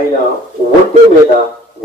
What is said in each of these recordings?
ఆయన ఒంటి మీద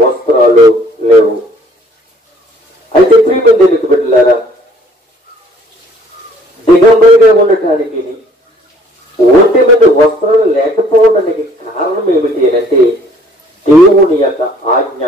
వస్త్రాలు లేవు. అయితే ప్రియమైన దేవునికి బిడ్డలారా, దిగంబరిగా ఉండటానికి ఒంటి మీద వస్త్రాలు లేకపోవడానికి కారణం ఏమిటి అంటే దేవుని యొక్క ఆజ్ఞ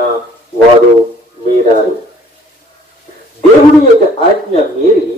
వారు మీరారు. దేవుని యొక్క ఆజ్ఞ మీరి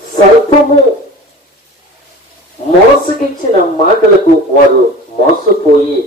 సర్పము మోసగించిన మాటలకు వారు మోసపోయి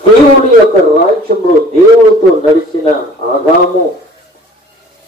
దేవుని యొక్క రాజ్యంలో దేవునితో నడిచిన ఆదాము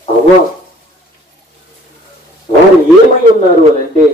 అవ్వ వారు ఏమై ఉన్నారు అని అంటే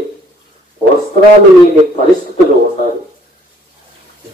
వస్త్రాలు లేని పరిస్థితులు ఉన్నారు.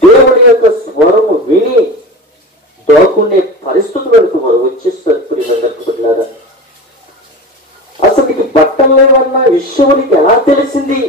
దేవుని యొక్క స్వరము విని దోకునే పరిస్థితుల వరకు వారు వచ్చేస్తారు. ప్రియమందరులారా, అసలు బట్టలు లేవన్న విషయానికి ఎలా తెలిసింది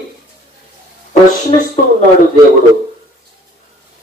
ప్రశ్నిస్తూ ఉన్నాడు దేవుడు.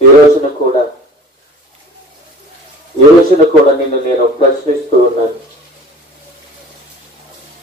ఈ రోజున కూడా నిన్ను నేను ప్రశ్నిస్తూ ఉన్నాను.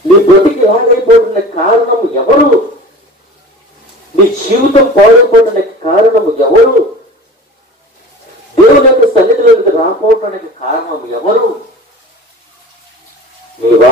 నీ బ్రతికి ఎలాగైపోతున్న కారణం ఎవరు? నీ జీవితం పాడైపోవడానికి కారణం ఎవరు? దేవుని యొక్క సన్నిధిలోకి రాకపోవడానికి కారణం ఎవరు? నీవా,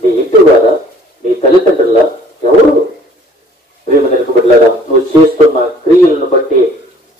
నీ ఇంటి వారా, నీ తల్లిదండ్రుల, ఎవరు? ప్రేమ నిలకబడ్డారా, నువ్వు చేస్తున్న క్రియలను బట్టి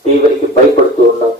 దేవునికి భయపడుతూ ఉన్నావు.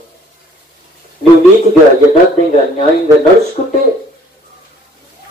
నువ్వు నీతిగా, యథార్థంగా, న్యాయంగా నడుచుకుంటే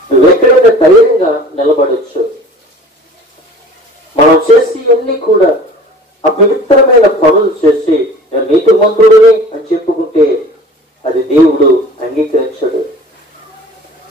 నువ్వెక్కడైనా ధైర్యంగా నిలబడవచ్చు. మనం చేసి అన్ని కూడా అపవిత్రమైన పనులు చేసి నేను నీతిమంతుడిని అని చెప్పుకుంటే అది దేవుడు అంగీకరించడు.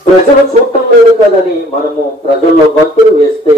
ప్రజలు చూడటం లేదు కదని మనము ప్రజల్లో గంతులు వేస్తే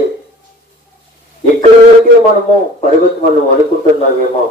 ఇక్కడి వరకే మనము పరిగెత్తమని అనుకుంటున్నామేమో.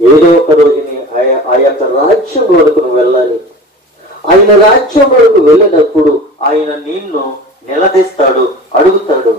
ఏదో ఒక రోజుని ఆ యొక్క రాజ్యం వరకు నువ్వు వెళ్ళాలి. ఆయన రాజ్యం వరకు వెళ్ళినప్పుడు ఆయన నిన్ను నిలదీస్తాడు, అడుగుతాడు.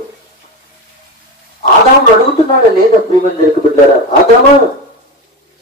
ఆదాము అడుగుతున్నాడా లేదా? ప్రియమందరికి బిడ్డారా, ఆదామా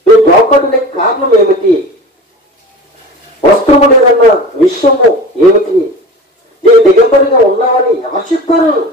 నువ్వు దోపడనే కారణం ఏమిటి? వస్త్రము లేదన్న విషయము ఏమిటి? నేను దిగంబరిగా ఉన్నావని ఎవరు చెప్పారు?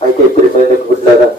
అయితే ప్రియమందరికి బిడ్డారా,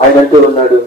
ఆయన అంటూ ఉన్నాడు,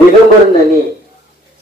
దిగంబరునని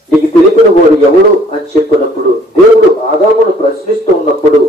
నీకు తెలిపిన వాడు ఎవడు అని చెప్పినప్పుడు దేవుడు ఆదామును ప్రశ్నిస్తూ ఉన్నప్పుడు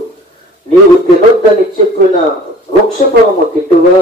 నీవు తినొద్దని చెప్పిన వృక్షఫలము తిట్టుగా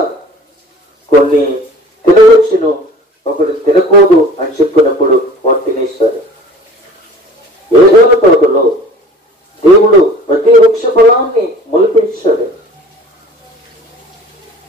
కొన్ని తినవచ్చును, ఒకటి తినకూడదు అని చెప్పినప్పుడు వాడు తినేస్తారు. ఏదైనా తోటలో దేవుడు ప్రతి వృక్ష ఫలాన్ని మొలిపించాడు.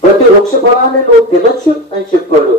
ప్రతి వృక్ష ఫలాన్ని నువ్వు తినొచ్చు అని చెప్పాడు.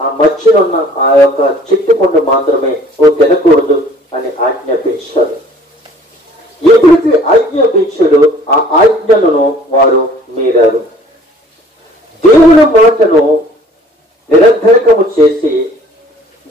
ఆ మధ్యనున్న ఆ యొక్క చెట్టు పండు మాత్రమే నువ్వు తినకూడదు అని ఆజ్ఞాపించాడు. ఎప్పుడైతే ఆజ్ఞాపించాడో ఆ ఆజ్ఞలను వారు మీరారు. దేవుని మాటను నిరర్ధకము చేసి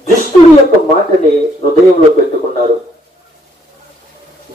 దుష్టుడి యొక్క మాటని హృదయంలో పెట్టుకున్నారు.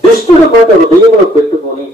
దుష్టుడి మాట హృదయంలో పెట్టుకుని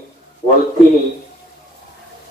వాళ్ళు తిని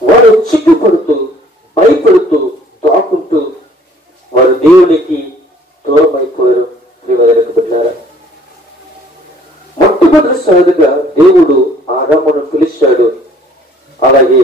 వారు చిక్కుపడుతూ భయపడుతూ దాక్కుంటూ వారు దేవునికి దూరం అయిపోయారు. ప్రియమైన బిడ్డలారా, మొట్టమొదటిసారిగా దేవుడు ఆదామును పిలిచాడు. అలాగే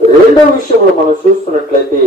రెండవ విషయంలో మనం చూస్తున్నట్లయితే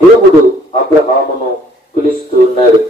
దేవుడు అబ్రహామును పిలుస్తూ ఉన్నాడు.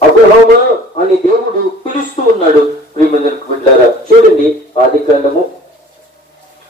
అబ్రహామా అని దేవుడు పిలుస్తూ ఉన్నాడు. ప్రియమైన బిడ్డలారా, చూడండి ఆదికాండము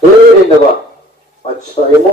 22వ అధ్యాయము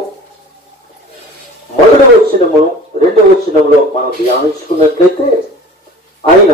1వ వచనము 2వ వచనంలో మనం ధ్యానించుకున్నట్లయితే ఆయన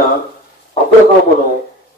అబ్రహామును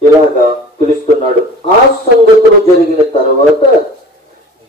ఇలాగా పిలుస్తున్నాడు. ఆ సంగతులు జరిగిన తర్వాత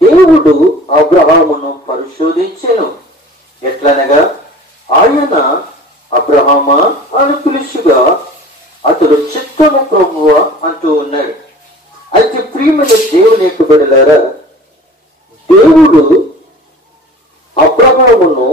దేవుడు అబ్రహామును పరిశోధించెను. ఎట్లనగా ఆయన అబ్రహామా అని పిలుచుగా అతడు చిత్తము ప్రభువా అంటూ ఉన్నాడు. అయితే ప్రియమైన దేవుని యొక్క బిడ్డలారా, దేవుడు అబ్రహామును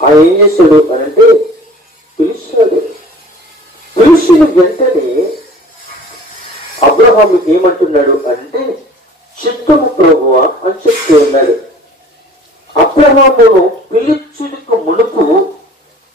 ఆయన ఏం చేశాడు అని అంటే పిలిచాడు. పిలిచిన వెంటనే అబ్రహాము ఏమంటున్నాడు అంటే చిత్తము ప్రభువా అని చెప్తూ ఉన్నాడు. అబ్రహామును పిలిచుటకు మునుపు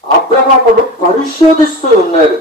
అబ్రహామును పరిశోధిస్తూ ఉన్నాడు.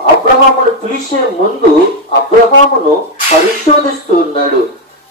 అబ్రహామును పిలిచే ముందు అబ్రహామును పరిశోధిస్తూ ఉన్నాడు.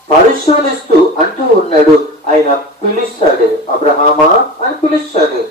పరిశోధిస్తూ అంటూ ఉన్నాడు, ఆయన పిలుస్తాడు, అబ్రహామా అని పిలుస్తాడు.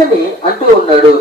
వెంటనే అంటూ ఉన్నాడు,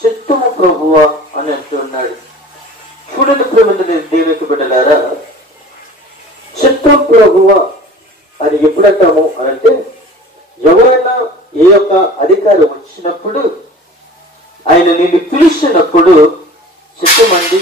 చిత్తము ప్రభువా అని అంటూ ఉన్నాడు. చూడండి ప్రేమంతుని దేవునికి బిడ్డలారా, చిత్తం ప్రభువా అని ఎప్పుడంటాము అనంటే, ఎవరైనా ఏ యొక్క అధికారం వచ్చినప్పుడు ఆయన నిన్ను పిలిచినప్పుడు చిత్తమండి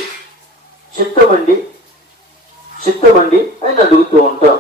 చిత్తమండి చిత్తమండి అని అడుగుతూ ఉంటాం.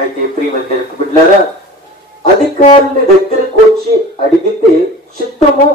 అయితే ప్రియమైన దేవునికి బిడ్డలారా, అధికారుని దగ్గరకు వచ్చి అడిగితే చిత్తము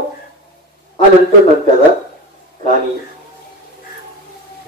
అని అంటున్నాం కదా. కానీ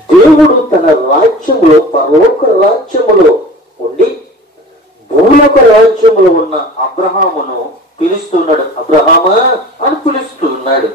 దేవుడు తన రాజ్యములో, పరలోక రాజ్యములో ఉండి భూలోక రాజ్యములో ఉన్న అబ్రహామును పిలుస్తున్నాడు. అబ్రహామా అని పిలుస్తున్నాడు.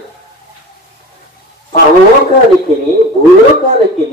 పరలోకానికి భూలోకానికి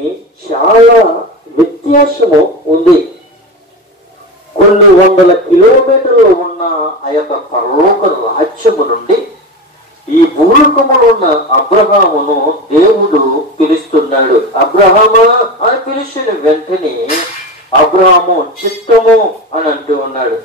చాలా వ్యత్యాసము ఉంది. కొన్ని వందల కిలోమీటర్లు ఉన్న ఆ యొక్క పరలోక రాజ్యము నుండి ఈ భూలోకములో ఉన్న అబ్రహామును దేవుడు పిలుస్తున్నాడు. అబ్రహామా అని పిలిచిన వెంటనే అబ్రహాము చిత్తము అని అంటూ ఉన్నాడు.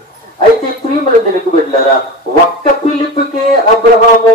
అయితే ప్రియమైన దేవునికి బిడ్డలారా, ఒక్క పిలుపుకే అబ్రహాము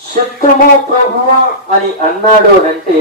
చిత్తము ప్రభువా అని అన్నాడు అనంటే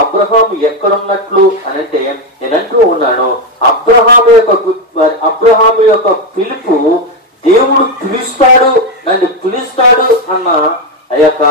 అబ్రహాము ఎక్కడున్నట్లు అనంటే, నేనంటూ ఉన్నాను, అబ్రహాము యొక్క పిలుపు దేవుడు పిలుస్తాడు, నన్ను పిలుస్తాడు అన్న ఆ యొక్క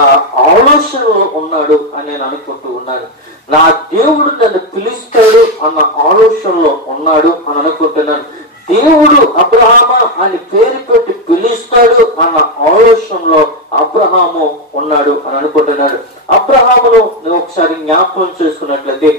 ఆలోచనలో ఉన్నాడు అని నేను అనుకుంటూ ఉన్నాను. నా దేవుడు నన్ను పిలుస్తాడు అన్న ఆలోచనలో ఉన్నాడు అని అనుకుంటున్నాను. దేవుడు అబ్రహామా అని పేరు పెట్టి పిలుస్తాడు అన్న ఆలోచనలో అబ్రహాము ఉన్నాడు అని అనుకుంటున్నాడు. అబ్రహామును నువ్వు ఒకసారి జ్ఞాపకం చేసుకున్నట్లయితే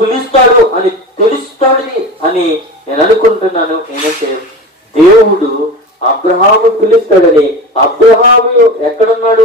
పిలుస్తాడు అని తెలుస్తాడు అని నేను అనుకుంటున్నాను. ఏంటంటే దేవుడు అబ్రహాము పిలుస్తాడని, అబ్రహాము ఎక్కడున్నాడు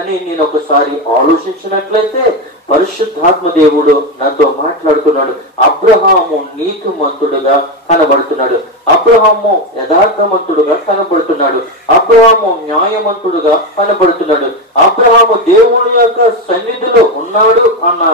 అని నేను ఒకసారి ఆలోచించినట్లయితే పరిశుద్ధాత్మ దేవుడు నాతో మాట్లాడుతున్నాడు. అబ్రహాము నీతిమంతుడుగా కనబడుతున్నాడు, అబ్రహాము యథార్థమంతుడుగా కనబడుతున్నాడు, అబ్రహాము న్యాయమంతుడుగా కనబడుతున్నాడు, అబ్రహాము దేవుని యొక్క సన్నిధిలో ఉన్నాడు అన్న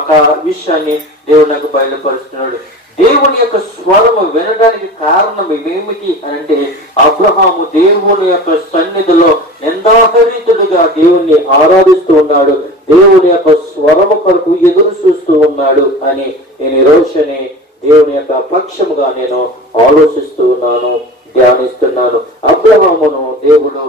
ఒక విషయాన్ని దేవుడు నాకు బయలుపరుస్తున్నాడు. దేవుని యొక్క స్వరము వినడానికి కారణం ఏమిటి అంటే, అబ్రహాము దేవుని యొక్క సన్నిధిలో నిందాహరితుడుగా దేవుణ్ణి ఆరాధిస్తూ ఉన్నాడు, దేవుని యొక్క స్వరము కొరకు ఎదురు చూస్తూ ఉన్నాడు అని నేను ఈ రోజుని దేవుని యొక్క పక్షముగా నేను ఆలోచిస్తూ ఉన్నాను, ధ్యానిస్తున్నాను. అబ్రహామును దేవుడు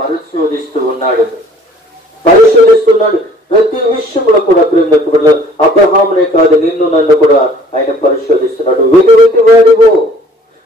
పరిశోధిస్తున్నాడు. ప్రతి విషయంలో కూడా ప్రేమ అబ్రహామునే కాదు, నిన్ను నన్ను కూడా ఆయన పరిశోధిస్తున్నాడు. ఎటువంటి వాడివో,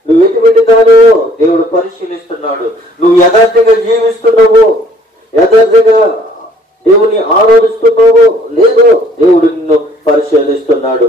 నువ్వు ఎటువంటి దానివో దేవుడు పరిశీలిస్తున్నాడు. నువ్వు యథార్థంగా జీవిస్తున్నావో, యథార్థంగా దేవుని ఆరాధిస్తున్నావో లేదో దేవుడు నిన్ను పరిశోధిస్తున్నాడు.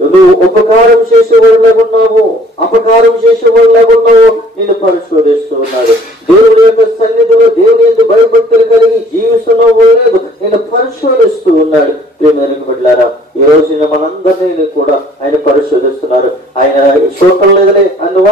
నువ్వు ఉపకారం చేసేవాళ్ళగున్నావు, అపకారం చేసేవాళ్ళగున్నావు, నిన్ను పరిశోధిస్తూ ఉన్నాడు. దేవుని యొక్క సన్నిధిలో దేవుని యొక్క భయభక్తులు కలిగి జీవిస్తున్నావో లేదు నేను పరిశోధిస్తూ ఉన్నాడు. ప్రియమైన బిడ్డలారా, ఈ రోజున మనందరినీ కూడా ఆయన పరిశోధిస్తున్నారు. ఆయన చూడటం లేదనే అని నువ్వు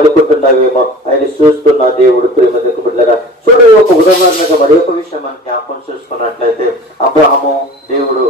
అనుకుంటున్నావేమో, ఆయన చూస్తున్న దేవుడు. ప్రియమైన బిడ్డలారా, చూడండి, ఒక ఉదాహరణగా మరి ఒక విషయం మనం జ్ఞాపకం చూసుకున్నట్లయితే, అబ్రహాము దేవుడు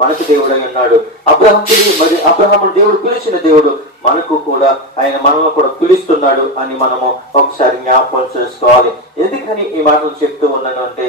మనకు దేవుడై ఉన్నాడు. అబ్రహాము దేవుడు పిలిచిన దేవుడు మనకు కూడా, ఆయన మనల్ని కూడా పిలుస్తున్నాడు అని మనము ఒకసారి జ్ఞాపకం చేసుకోవాలి. ఎందుకని ఈ మాటలు చెప్తూ ఉన్నాను అంటే,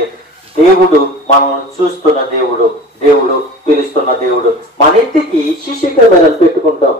దేవుడు మనల్ని చూస్తున్న దేవుడు, దేవుడు పిలుస్తున్న దేవుడు. మన ఇంటికి సీసీ కెమెరాలు పెట్టుకుంటాం,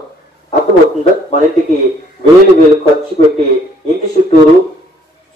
అర్థమవుతుందా? మన ఇంటికి వేలు ఖర్చు పెట్టి ఇంటి చుట్టూరు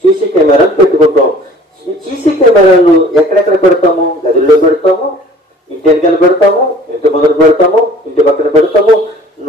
సీసీ కెమెరాలు పెట్టుకుంటాం. సీసీ కెమెరాలు ఎక్కడెక్కడ పెడతాము? గదుల్లో పెడతాము, ఇంటి వెనకాల పెడతాము, ఇంటి మొదలు పెడతాము, ఇంటి పక్కన పెడతాము.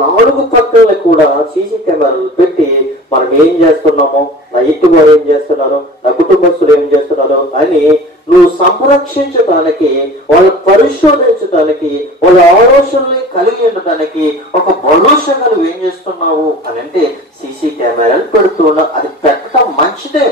4 పక్కన కూడా సీసీ కెమెరాలు పెట్టి మనం ఏం చేస్తున్నామో, నా ఇంటి వారు ఏం చేస్తున్నారు, నా కుటుంబస్తులు ఏం చేస్తున్నారు అని నువ్వు సంరక్షించడానికి, వాళ్ళు పరిశోధించడానికి, వాళ్ళ ఆలోచనల్ని కలిగి ఉండటానికి ఒక భరోసాగా నువ్వు ఏం చేస్తున్నావు అని అంటే సీసీ కెమెరాలు పెడుతూ ఉన్నావు. అది పెట్టడం మంచిదే.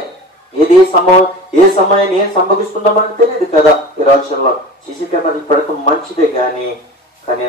ఏ సమయాన్ని ఏం సంభవిస్తుందో మనకు తెలియదు కదా. ఈ రాష్ట్రంలో సీసీ కెమెరాలు పెడతాం మంచిదే, కానీ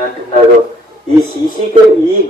అంటున్నాడు ఈ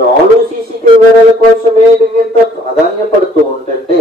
4 సీసీ కెమెరాల కోసమే ఇంత ప్రాధాన్యపడుతూ ఉంటే,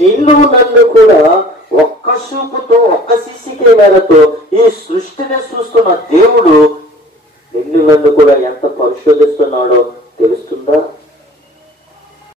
నిన్ను నన్ను కూడా ఒక్క చూపుతో, ఒక్క సీసీ కెమెరాతో ఈ సృష్టిని చూస్తున్న దేవుడు నిన్ను నన్ను కూడా ఎంత పరిశోధిస్తున్నాడో